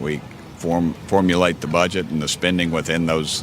we formulate the budget and the spending within those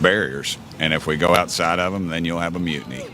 barriers. And if we go outside of them, then you'll have a mutiny.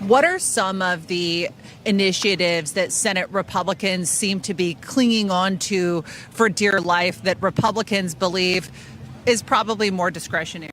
What are some of the initiatives that Senate Republicans seem to be clinging on to for dear life that Republicans believe is probably more discretionary?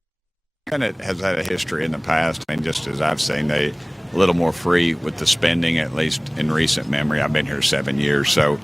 Senate has had a history in the past, and just as I've seen, they a little more free with the spending, at least in recent memory. I've been here 7 years, so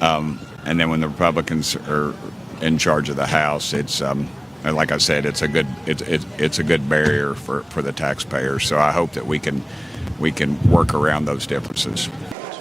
and then when the Republicans are in charge of the House, it's like I said, it's a good barrier for the taxpayers. So I hope that we can work around those differences.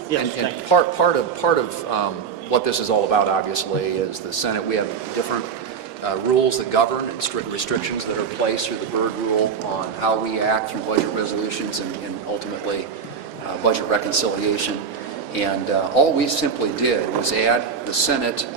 Yes, and part of what this is all about, obviously, is the Senate. We have different rules that govern and strict restrictions that are placed through the Byrd Rule on how we act through budget resolutions and ultimately budget reconciliation. And all we simply did was add the Senate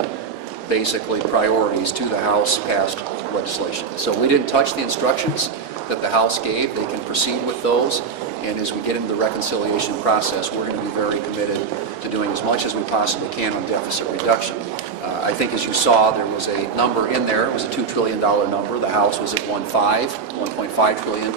basically priorities to the House passed legislation. So we didn't touch the instructions that the House gave. They can proceed with those. And as we get into the reconciliation process, we're going to be very committed to doing as much as we possibly can on deficit reduction. I think as you saw, there was a number in there. It was a $2 trillion number. The House was at 1.5 trillion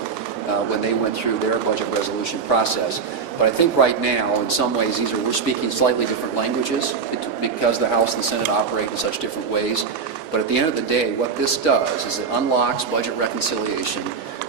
when they went through their budget resolution process. But I think right now, in some ways, we're speaking slightly different languages because the House and the Senate operate in such different ways. But at the end of the day, what this does is it unlocks budget reconciliation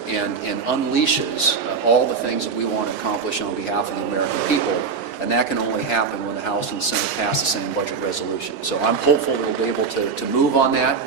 and unleashes all the things that we want to accomplish on behalf of the American people. And that can only happen when the House and the Senate pass the same budget resolution. So I'm hopeful that we'll be able to move on that,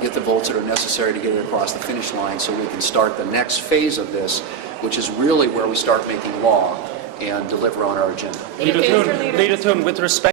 get the votes that are necessary to get it across the finish line so we can start the next phase of this, which is really where we start making law and deliver on our agenda. Leader Thune, with respect